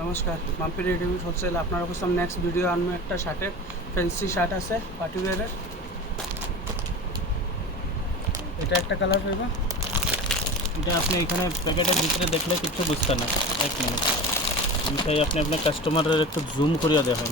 নমস্কার, Mampi readymade wholesale আপনার অবস্থান নেক্সট ভিডিও আনবো একটা শার্টের ফ্যান্সি শার্ট আছে পার্টি ওয়্যারের। এটা একটা কালার পাইবা। এটা আপনি এখানে প্যাকেটের ভিতরে দেখলে কিছু বুঝতে না। এক মিনিট আমি চাই আপনি আপনার কাস্টমারের একটু জুম করিয়া দেখেন।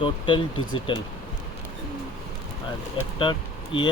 Total digital. আর একটা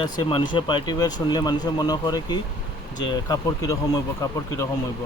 আছে, মানুষের পার্টি ওয়্যার শুনলে মানুষের মনে করে কি যে কাপড় কীরকম হইব, কাপড় কীরকম হইব।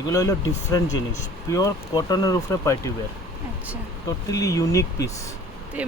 এগুলো হলো ডিফারেন্ট জিনিস, পিওর কটনের উপরে পার্টি ওয়্যার। আচ্ছা, টোটালি ইউনিক পিস।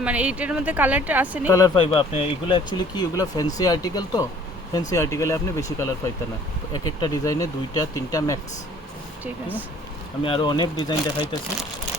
মানে এইটার মধ্যে কালারটা আছে নি? কালার পাইবা আপনি। এগুলো অ্যাকচুয়ালি কি, এগুলো ফ্যান্সি আর্টিকেল, তো ফ্যান্সি আর্টিকেলে আপনি বেশি কালার পাইতে না। তো এক একটা ডিজাইনে 2টা 3টা ম্যাক্স। ঠিক আছে, আমি আরও অনেক ডিজাইন দেখাইতেছি।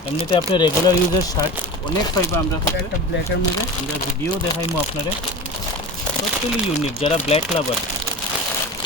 এমনিতে আপনি রেগুলার ইউজের শার্ট অনেক পাইবা আমরা। একটা ব্ল্যাকের মধ্যে আমরা ভিডিও দেখাইমো আপনারে। Totally unique. যারা ব্ল্যাক লাভার,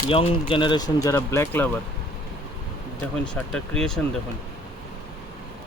ইয়ং জেনারেশন যারা ব্ল্যাক লাভার, দেখুন শার্টটার ক্রিয়েশন দেখুন।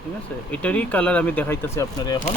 ঠিক আছে, এটারই কালার আমি দেখাইতেছি আপনারা এখন।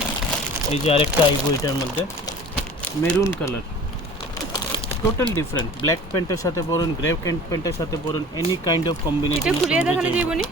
এই যে আরেকটা আইবো এটার মধ্যে maroon colour, total different. Black প্যান্টের সাথে পরুন, গ্রে প্যান্টের সাথে পরুন, এনি কাইন্ড অফ কম্বিনেশন। এটা খুলিয়ে দেখানো যাইব নি?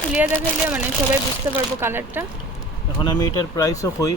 খুলিয়ে দেখাইলে মানে সবাই বুঝতে পারবো কালারটা। এখন আমি এটার প্রাইসও কই।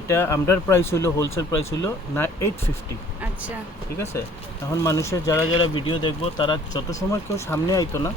এটা আমরার প্রাইস হলো, হোলসেল প্রাইস হলো না 850। আচ্ছা, ঠিক আছে। এখন মানুষের যারা যারা ভিডিও দেখবো তারা যত সময় কেউ সামনে আইতো না।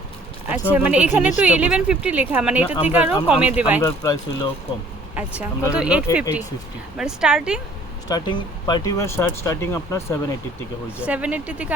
আচ্ছা, মানে এখানে তো 1150 লেখা, মানে এটা থেকে আরো কমে দিবাই। আমরার প্রাইস হলো কম। আচ্ছা, কত? 850। মানে starting party wear shirt starting আপনার 780 থেকে হয়ে যায়। 780 থেকে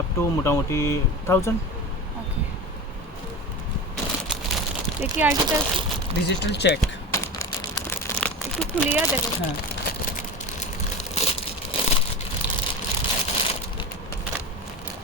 আপ টু মোটামুটি 1000। ওকে, দেখি আর কি আছে। Digital check. একটু খুলিয়া দেখো। হ্যাঁ,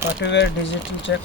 party wear digital check.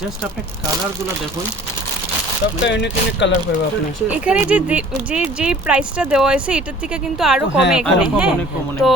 Just আপনি কালারগুলো দেখুন, সবটা ইউনিক ইউনিক কালার পাইবা আপনি। এখানে যে যে যে প্রাইসটা দেওয়া হয়েছে এটার থেকে কিন্তু আরো কমে এখানে। হ্যাঁ, অনেক কম। তো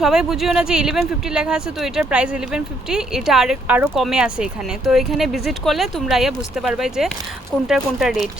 সবাই বুঝিও না যে 1150 লেখা আছে, তো এটার প্রাইস 1150, এটা আরো কমে আছে এখানে। তো এখানে ভিজিট করলে তোমরা ইয়া বুঝতে পারবে যে কোনটা রেট।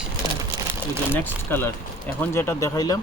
এই যে নেক্সট কালার, এখন যেটা দেখাইলাম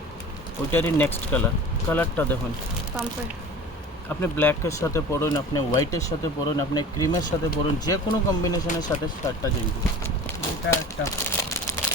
ওইটারই নেক্সট কালারটা দেখুন। পাম্পার আপনি ব্ল্যাকের সাথে পরুন, আপনি হোয়াইটের সাথে পরুন, আপনি ক্রিমের সাথে পরুন, যে কোনো কম্বিনেশনের সাথে শার্টটা যাইবে। এটা একটা,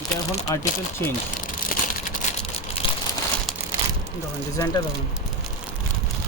এটা এখন আর্টিকেল চেঞ্জ। দেখুন ডিজাইনটা দেখুন।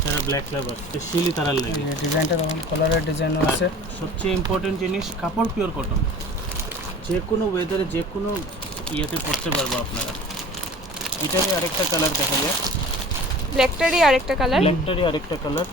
যারা ব্ল্যাক লাভার স্পেশালি তারা লাগে। এই ডিজাইনটা দেখুন, কালারের ডিজাইনও আছে। সবচেয়ে ইম্পর্টেন্ট জিনিস, কাপড় পিওর কটন। যে কোনো ওয়েদারে যে কোনো ইয়েতে পরতে পারবো আপনারা। এটারই আরেকটা কালার দেখা যায়, ব্ল্যাকটারই আরেকটা colour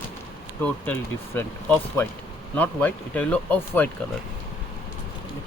total different, off white, not white, এটা হলো অফ হোয়াইট কালার।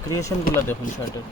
ক্রিয়েশনগুলো দেখুন, শার্টের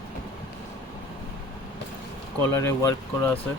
কলারে ওয়ার্ক করা আছে।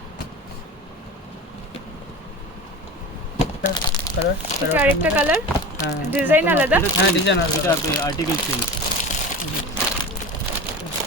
কালার এটা আরেকটা কালার, হ্যাঁ, ডিজাইন আলাদা। হ্যাঁ ডিজাইন আলাদা। এটা আর্টিকেল চেঞ্জ।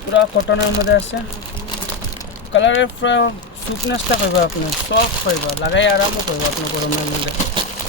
পুরো কটনের মধ্যে আছে। কালারের পুরো সুপনেসটা পাইবা আপনি, সফট পাইবা, লাগাই আরামও পাইবা আপনি গরমের মধ্যে।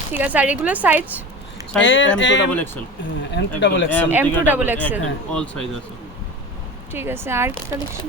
ঠিক আছে, আর এগুলো size? Size M2 M2 XL। M2 XL। M2 XL, all size আছে। ঠিক আছে, আর কি কালেকশন?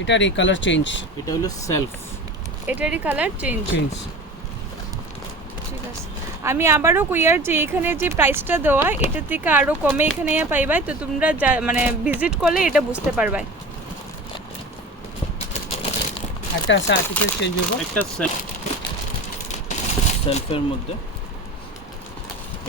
এটারই কালার চেঞ্জ। এটা হলো সেলফ। এটারই কালার চেঞ্জ। ঠিক আছে, আমি আবারও কইয়ার যে এখানে যে প্রাইসটা দেওয়া এটা থেকে আরো কমে এখানে পাইবাই। তো তোমরা মানে ভিজিট করলে এটা বুঝতে পারবাই। একটা আছে আর্টিকেল চেঞ্জ হইব। একটা সেলফের মধ্যে,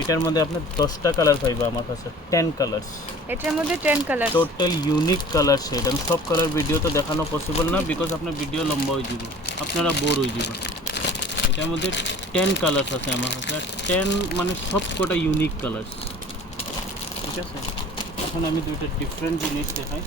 এটার মধ্যে আপনি 10টা কালার পাইবা আমার কাছে, 10 কালার্স। এটার মধ্যে 10 colour, total unique colour shade. আমি সব কালার ভিডিও তো দেখানো পসিবল না, বিকজ আপনার ভিডিও লম্বা হয়ে যাবে, আপনারা বোর হয়ে যাবেন। এটার মধ্যে 10 কালার্স আছে আমার কাছে, আর 10 মানে সব কটা ইউনিক কালার্স। ঠিক আছে, এখন আমি দুইটা ডিফারেন্ট জিনিস দেখাই।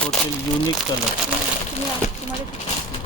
টোটাল ইউনিক কালার,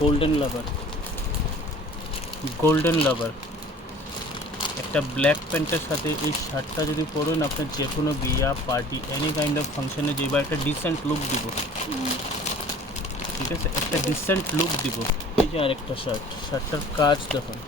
গোল্ডেন লাভার। একটা ব্ল্যাক প্যান্টের সাথে এই শার্টটা যদি পরুন, আপনার যে কোনো বিয়া পার্টি এনি কাইন্ড অফ ফাংশনে যেবা একটা ডিসেন্ট লুক দিব। ঠিক আছে, একটা ডিসেন্ট লুক দিব। এই যে আরেকটা শার্টটার কাজ দেখুন,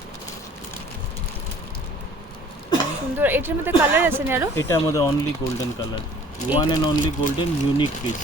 সুন্দর। এটার মধ্যে কালার আছে না আরো? এটার মধ্যে only golden colour, one and only golden unique piece.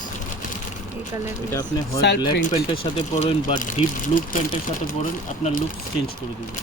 এই কালার, এটা আপনি হয় ব্ল্যাক প্যান্টের সাথে পরুন বা ডিপ ব্লু প্যান্টের সাথে পরুন, আপনার লুক চেঞ্জ করে দিবে।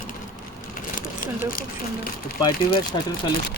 সুন্দর, খুব সুন্দর। তো পার্টি ওয়্যার শার্টের কালেকশন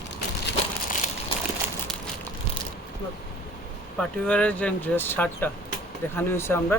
আপনার পার্টিওয়ারের যে ড্রেস শার্টটা দেখানো হয়েছে আমরা,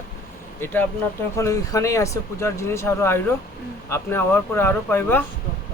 এটা আপনার তো এখন এখানেই আছে পূজার জিনিস আরও আইরো আপনি আওয়ার পরে আরও পাইবা,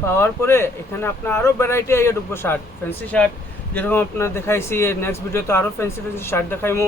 পাওয়ার পরে এখানে আপনার আরও ভ্যারাইটি আইয়ে ঢুকবো শার্ট, ফ্যান্সি শার্ট যেরকম আপনার দেখাইছি। নেক্সট ভিডিওতে আরও ফ্যান্সি ফ্যান্সি শার্ট দেখাইমু।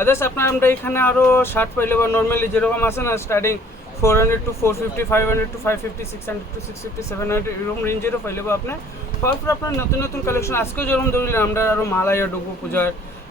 আদার্স আপনার আমরা এখানে আরও শার্ট পাইলে বা নর্মালি যেরকম আছে না স্টার্টিং 400 to 450, 500 to 550, 600 to 650, 700 এরকম রেঞ্জেরও পাইলে বা আপনার পাওয়ার পর আপনার নতুন নতুন কালেকশন আজকেও যেরকম ধরলেন আমরা আরও মাল আইয়া ঢুকবো পূজার,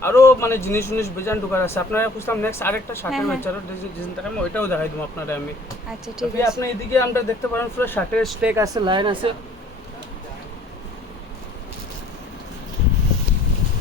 আরও মানে জিনিস বেজান ঢুকার আছে। আপনারা খুঁজলাম নেক্সট আরেকটা শার্টের বেচারও ডিজাইন দেখাবো, ওইটাও দেখাই দেবো আপনারা আমি। আচ্ছা ঠিক তবে আপনি এদিকে আমরা দেখতে পারেন পুরো শার্টের স্টেক আছে, লাইন আছে।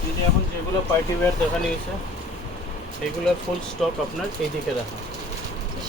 এই যে এখন যেগুলো পার্টি ওয়্যার দেখানো হয়েছে এগুলোর ফুল স্টক আপনার এইদিকে রাখা।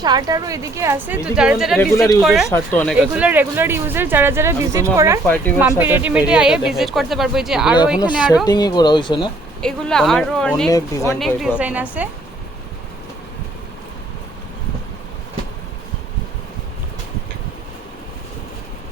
শার্ট আরও এদিকে আছে, তো এদিকে যারা মানে যারা regular ভিজিট user করে শার্ট তো অনেক আছে। এগুলো রেগুলার ইউজার যারা যারা আমি ভিজিট তোমার করে আপনার party wear মাম্পি শার্টের রেডিমেডে area টা আইয়ে দেখাই ভিজিট দাও। করতে পারবো। এই যে এগুলো আরও এখনো এখানে আরও সেটিংই করা হয়েছে না, এগুলো অনেক- আরও অনেক অনেক design অনেক পাইবো ডিজাইন আপনারা। আছে।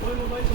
ওই মোবাইল